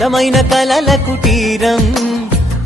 అందమైన కలల కుటీరం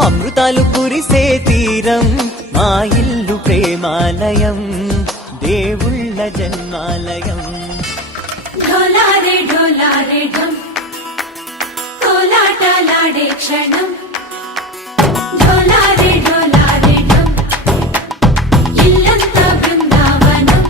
అమృతాలు కురిసే తీరం మా ఇల్లు ప్రేమాలయం దేవుళ్ళ జన్మాలయం ढोलारे ढोलारे ढम कोलाटलाडे क्षणम ढोलारे ढोलारे ढम इल्लंता बृंदावनम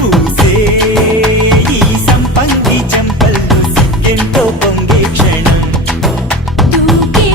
పూసే ఈ సంపంగి చెంపల్లో సిగ్గెంతో పొంగే క్షణం దూకే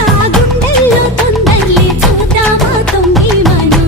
ఆ గుండెల్లో తొందల్లి చూద్దామా తొంగి మనం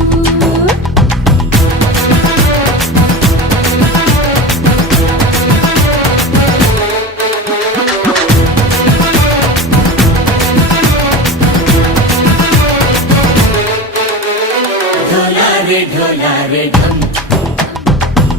ढोलारे ढोलारे ढम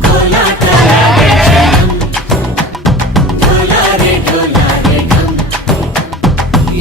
कोलाटलाडे क्षणम ढोलारे ढोलारे ढम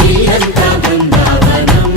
इल्लंता बृंदावनम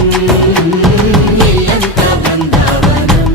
इल्लंता बृंदावनम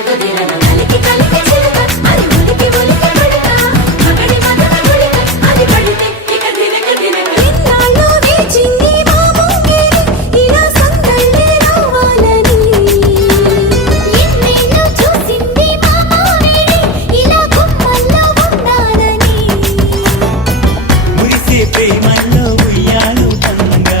మురిసే ప్రేమల్లో ఉయ్యాలు పంగా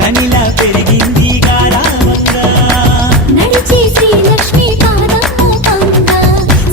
తనిలా పెరిగింది గారావంగా నడిచే శ్రీ లక్ష్మీ పాదము పంగా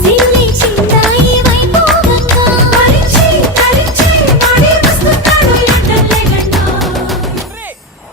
సిరి చిందాయి వైభోగంగా పరిచి పరిచి వాడి వస్తున్నాడు ఎండలేగన్నా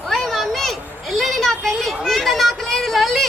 ఓయ్ మమ్మీ ఎల్లుండి నా పెళ్లి నీతో నాకు లేదు లొల్లి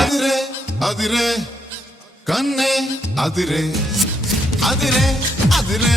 అదిరే అదిరే కన్నే అదిరే అదిరే అదిరే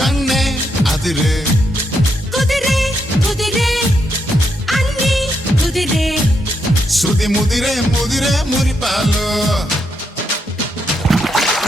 కన్నే అదిరే కుదిరే కుదిరే అన్ని కుదిరే శృతి ముదిరే ముదిరే మురిపాలు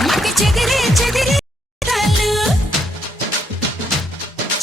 మతి చెదిరే చెదిరే తల్లు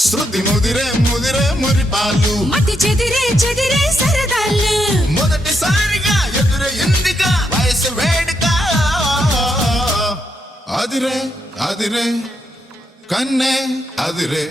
శృతి ముదిరే ముదిరే మురిపాలు మతి చెదిరే చెదిరే సరదాలు మొదటిసారిగా ఎదురే ఎందుగా వయసు వేడుక అదిరే అదిరే కన్నే అదిరే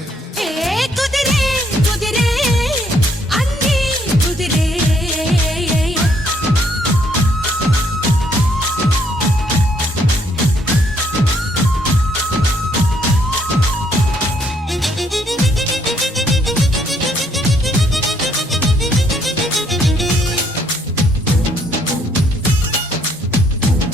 ఏ కుదిరే కుదిరే అన్ని కుదిరే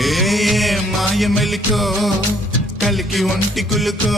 ఏ మాయ మెలికో కలికి ఒంటి కులుకో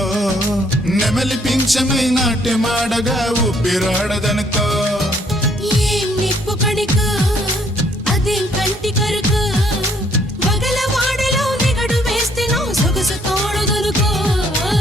నెమలి పింఛమై నాట్యమాడగా ఊపిరాడదనుకో ఏం నిప్పు కణికో అదేం కంటి కరుకో వగలవాడలో నిగడు వేస్తే నో సొగసు తోడుదనుకో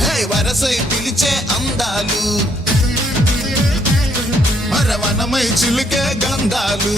హే వరసై పిలిచే అందాలు అరవనమై చిలుకే గంధాలు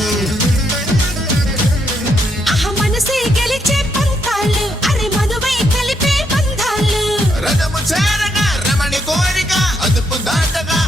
అహ మనసే గెలిచే పంతాలు అరే మధువై కలిపే బంధాలు రథము చేరగా రమణి కోరిక అదుపు దాటగా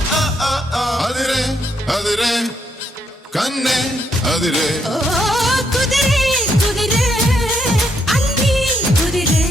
అదిరే అదిరే కన్నే అదిరే ఓ కుదిరే కుదిరే అన్ని కుదిరే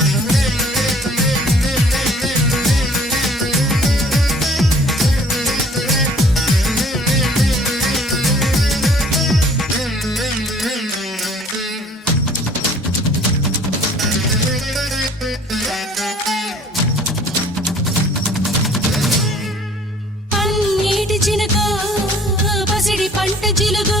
జిలుగు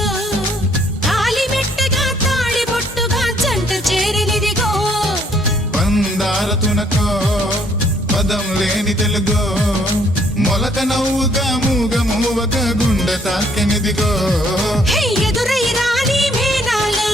తాళి మెట్టగా తాళి బొట్టుగా జంట చేరినిదిగో పందార తునకో పదం లేని తెలుగో మొలక నవ్వుగా మూగ మూవగా గుండె తాకెనిదిగో హే ఎదురై రాని మేనాలు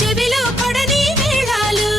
చెవిలో పడని మేళాలు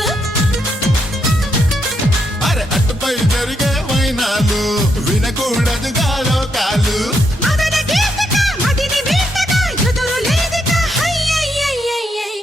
అరే అటుపై జరిగే వైనాలు వినకూడదుగా లోకాలు మదన గీతిక మదిని వీటగా ఎదురు లేదిక హయ్యయ్యయ్యయ్యై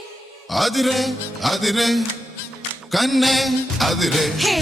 అదిరే అదిరే కన్నే అదిరే హే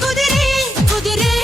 కుదిరే కుదిరే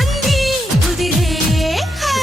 అన్నీ కుదిరే హా.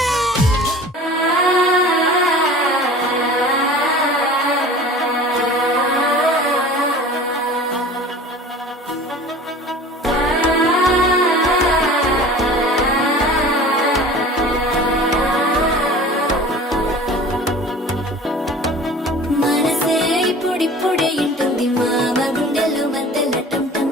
మనసే ఇప్పుడిప్పుడే ఇంటుంది మామ గుండెల్లో మధ్యల టంటం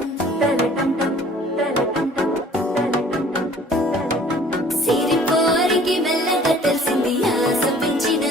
సిరిపోరికి మెల్లగా తెలిసింది ఆశ పెంచిన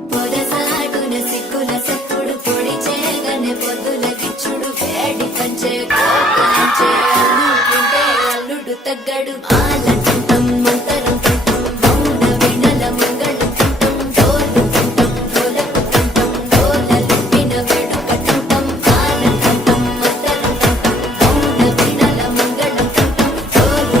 పొదసాటున సిక్కుల సప్పుడు పొడి చేయగానే పొద్దుల గిచ్చుడు వేడి పంచే కోపంచే అల్లుకుంటే అల్లుడు తగ్గడు ఆలంటం మంతరం తంటం మౌన వినల మంగళం తంటం డోలు తంటం డోలకు తంటం డోలలు విన వేడుక తంటం ఆలంటం మంతరం తంటం మౌన వినల మంగళం తంటం డోలు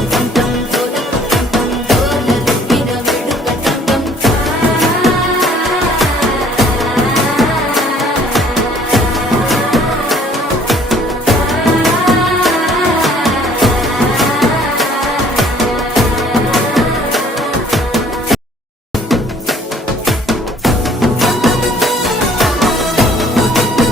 తంటం డోలకు తంటం డోలలు విన వేడుక తంటం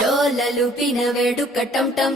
డోలలు పిన వేడుక టంటం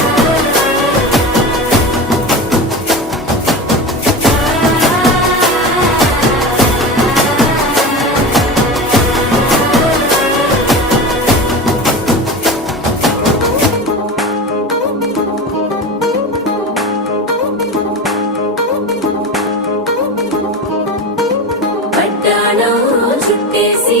పట్టాణం చుట్టేసి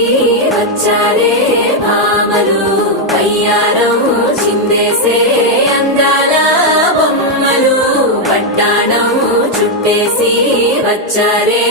వచ్చారే భామలు పయ్యారం చిందేసే అందాల బొమ్మలు పట్టాణం చుట్టేసి వచ్చారే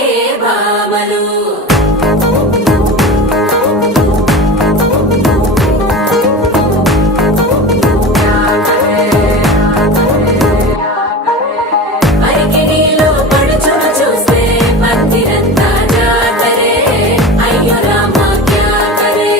భామలు అరికిణీలో పడుచును చూస్తే పందిరంతా జాతరే అయ్యో రామ క్యా కరే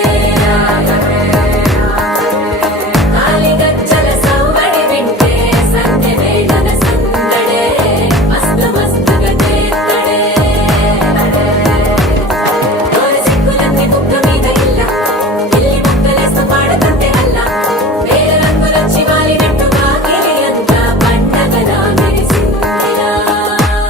కాలిగజ్జల సౌవడి వింటే సంధ్య వేళన సందడే మస్తు మస్తుగా చేత్తడే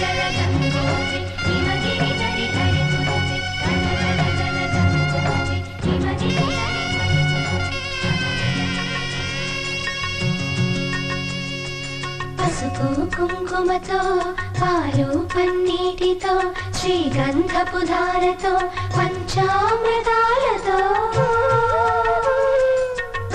జల గంగోత్రి హిమగిరి జడి ధరి తులసి గల జల గంగోత్రి హిమగిరి పసుపు కుంకుమతో పాలు పన్నీటితో శ్రీగంధపు ధారతో పంచామృతాలతో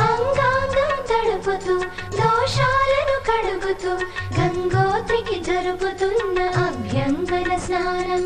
అంగాంగం తడుపుతూ దోషాలను కడుగుతూ గంగోత్రికి జరుపుతున్న అభ్యంగన స్నానం